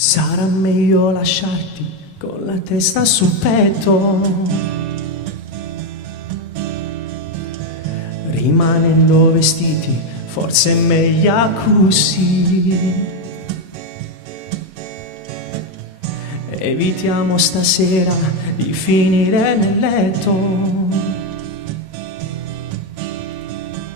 Sarà meglio lasciarti con la testa sul petto, rimanendo vestiti, forse è meglio così. Evitiamo stasera di finire nel letto.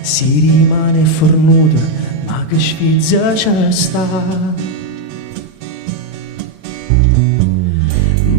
Si rimane fornuto, ma che sfizza c'è sta.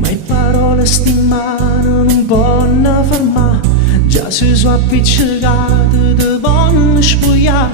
Le parole stimano non vanno fermare, già si sono appiccicate, te vanno spogliare,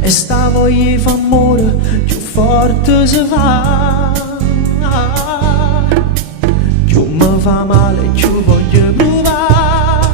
e sta voglia fa amore più forte si fa. Più mi fa male, più voglio provare,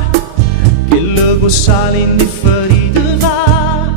che le cose indifferite fa,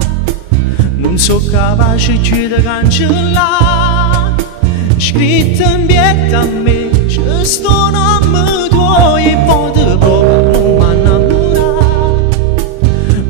non so capace più di cancellare, scritto in bietta a me. Sto nome tuo e poi te proprio non mi innamorare,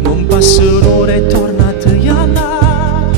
non passa l'ora e torna a te chiamare,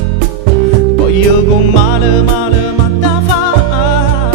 voglio con male male ma da fa,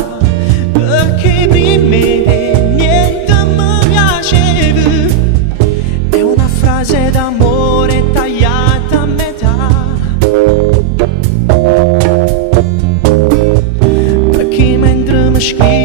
perché prima te niente mi piaceva, è una frase d'amore tagliata a metà, perché mentre mi scrivo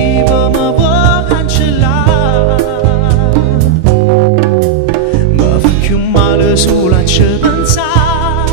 sola ci pensare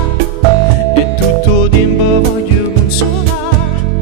e tutto tempo voglio consolare,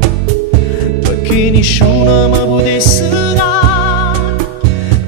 perché nessuno mi potesse dare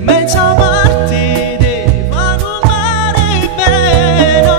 mezza parte di fanno male bene.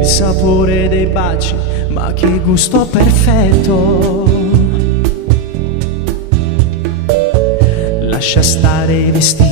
Il sapore dei baci, ma che gusto perfetto. Lascia stare i vestiti,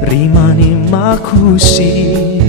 rimaniamo così.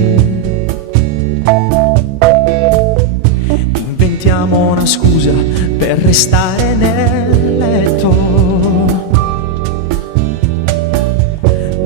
Inventiamo una scusa per restare nel letto.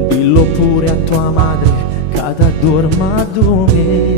Dillo pure a tua madre che ti dorma da me.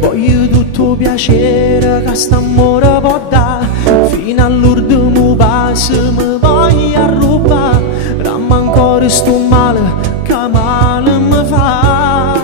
Voglio tutto piacere che st'amore può dare, fino all'ultimo passo mi voglio arrubare, ramma ancora sto male che male mi fa.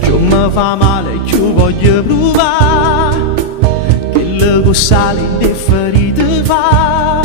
Più mi fa male, più voglio provare, che le cose indifferite fa,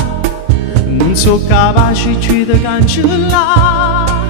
non so capace più di cancellare,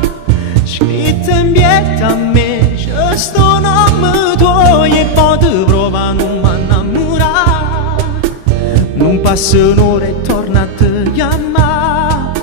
scritto in bietta a me, c'è sto nome tuo e poi te prova non mi innamorare, non passa un'ora e torna a te chiamare,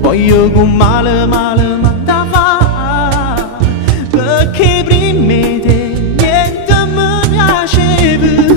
voglio con male male ma da fa, perché prima te niente mi piaceva,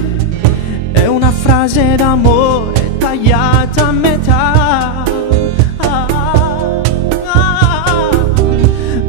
è una frase d'amore tagliata a metà,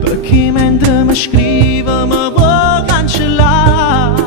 perché mentre mi scrivo mi può cancellare,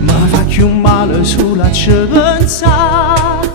ma fa più male sulla ci pensare,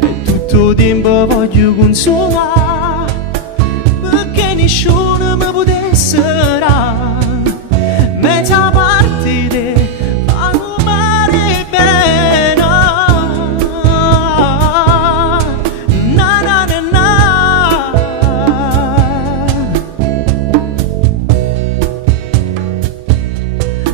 e tutto tempo voglio consolare.